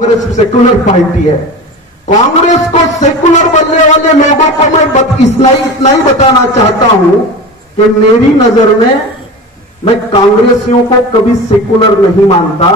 Congress secular party है। कांग्रेस को secular बनने वाले लोगों को मैं इतना ही बताना चाहता हूं कि मेरी नजर में मैं कांग्रेसियों को कभी सेकुलर नहीं मानता।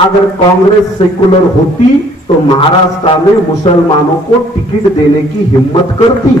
अगर कांग्रेस सेकुलर होती तो महाराष्ट्र में मुसलमानों को टिकट देने की हिम्मत करती।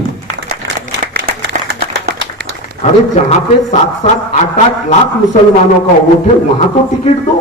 अरे जहां पे 7-7, 8-8 लाख मुसलमानों का वोट है वहां तो टिकट दो।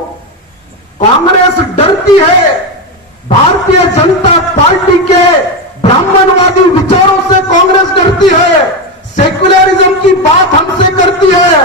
कांग्रेस डरती है भारतीय जनता पार्टी के ब्राह्मणवादी विचारों से। कांग्रेस डरती है, सेक्युलरिज्म की बात हमसे करती है।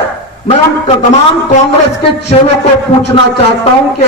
मैं उन तमाम कांग्रेस के चेलों को पूछना चाहता हूं कि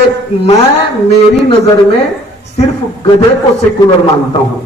मेरी नजर में सिर्फ गधे को सेकुलर मानता हूं।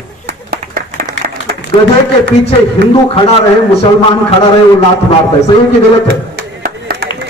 गधे के पीछे हिंदू खड़ा रहे, मुसलमान खड़ा रहे, वो लात मारता है। सही है कि गलत है?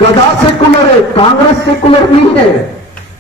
गधा सेकुलर है, कांग्रेस सेकुलर नहीं है।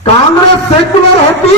कांग्रेस सेकुलर होती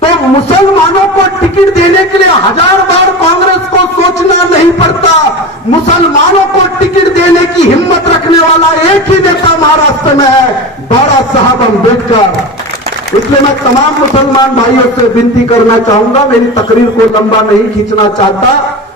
तो मुसलमानों को टिकट देने के लिए 1000 बार कांग्रेस को सोचना नहीं पड़ता। मुसलमानों को टिकट देने की हिम्मत रखने वाला एक ही नेता महाराष्ट्र में है, बाबा साहब अम्बेडकर। इसलिए मैं तमाम मुसलमान भाइयों से विनती करना चाहूंगा, मेरी तकरीर को लंबा नहीं खींचना चाहता।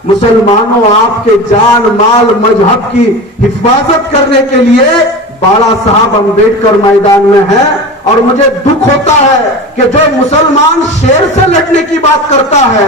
मुसलमानों, आपके जान माल मजहब की हिफाजत करने के लिए बाबा साहब अम्बेडकर मैदान में है। और मुझे दुख होता है कि जो मुसलमान शेर से लड़ने की बात करता है,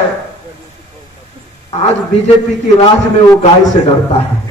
आज बीजेपी की राज में वो गाय से डरता है।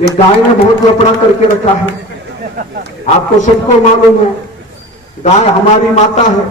ये गाय ने बहुत लफड़ा करके रखा है। आपको सबको मालूम है, गाय हमारी माता है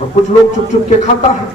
और कुछ लोग चुप चुप के खाता है।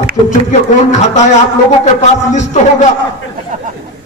अब चुप चुप के कौन खाता है, आप लोगों के पास लिस्ट होगा।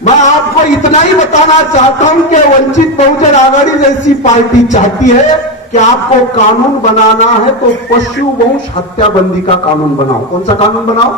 मैं आपको इतना ही बताना चाहता हूं कि वंचित बहुजन आघाड़ी जैसी पार्टी चाहती है कि आपको कानून बनाना है तो पशु वंश हत्याबंदी का कानून बनाओ। कौन सा कानून बनाओ?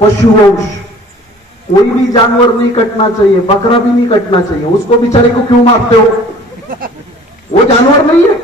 पशु वंश। कोई भी जानवर नहीं कटना चाहिए, बकरा भी नहीं कटना चाहिए। उसको बेचारे को क्यों मारते हो? वो जानवर नहीं है।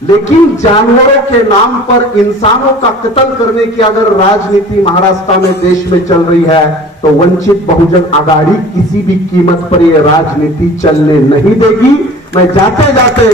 लेकिन जानवरों के नाम पर इंसानों का कत्ल करने की अगर राजनीति महाराष्ट्र में देश में चल रही है तो वंचित बहुजन आघाड़ी किसी भी कीमत पर यह राजनीति चलने नहीं देगी। मैं जाते जाते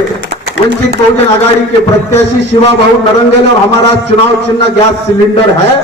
वंचित बहुजन आघाड़ी के प्रत्याशी शिवाभाऊ नरंगेल और हमारा चुनाव चिन्ह गैस सिलेंडर है।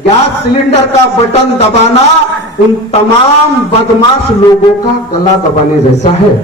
गैस सिलेंडर का बटन दबाना उन तमाम बदमाश लोगों का गला दबाने जैसा है।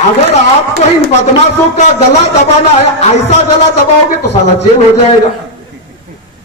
अगर आपको इन बदमाशों का गला दबाना है, ऐसा गला दबाओगे तो साला जेल हो जाएगा।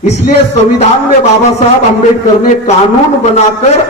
इसलिए संविधान में बाबा साहब अम्बेडकर ने कानून बनाकर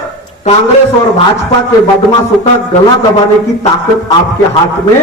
कांग्रेस और भाजपा के बदमाशों का गला दबाने की ताकत आपके हाथ में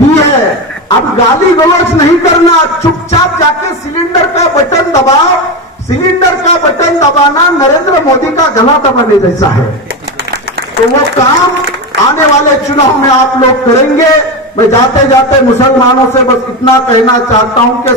दी है। अब गाली गलौज नहीं करना, चुपचाप जाके सिलेंडर का बटन दबाओ। सिलेंडर का बटन दबाना नरेंद्र मोदी का गला दबाने जैसा है। तो वो काम आने वाले चुनाव में आप लोग करेंगे। मैं जाते जाते मुसलमानों से बस इतना कहना चाहता हूं कि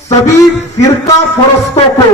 सभी फिरका फरोस्तों को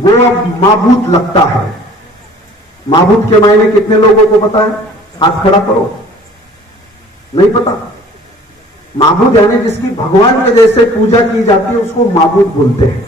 वो अब माबूद लगता है। माबूद के मायने कितने लोगों को पता है? हाथ खड़ा करो। नहीं पता? माबूद यानी जिसकी भगवान के जैसे पूजा की जाती है उसको माबूद बोलते हैं।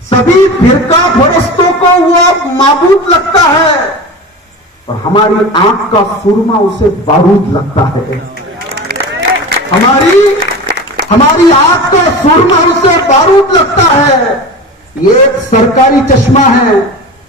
सभी फिरका फरोस्तों को वो माबूद लगता है और हमारी आंख का सुरमा उसे बारूद लगता है। हमारी आंख का सुरमा उसे बारूद लगता है। ये एक सरकारी चश्मा है,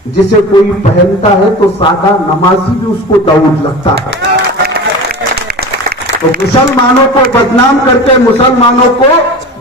जिसे कोई पहनता है तो सादा नमाजी भी उसको दाऊद लगता है। तो मुसलमानों को बदनाम करके मुसलमानों को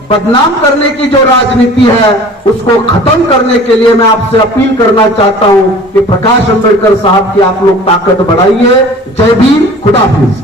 बदनाम करने की जो राजनीति है उसको खत्म करने के लिए मैं आपसे अपील करना चाहता हूं कि प्रकाश अंबेडकर साहब की आप लोग ताकत बढ़ाइए। जय भीम, खुदा हाफिज।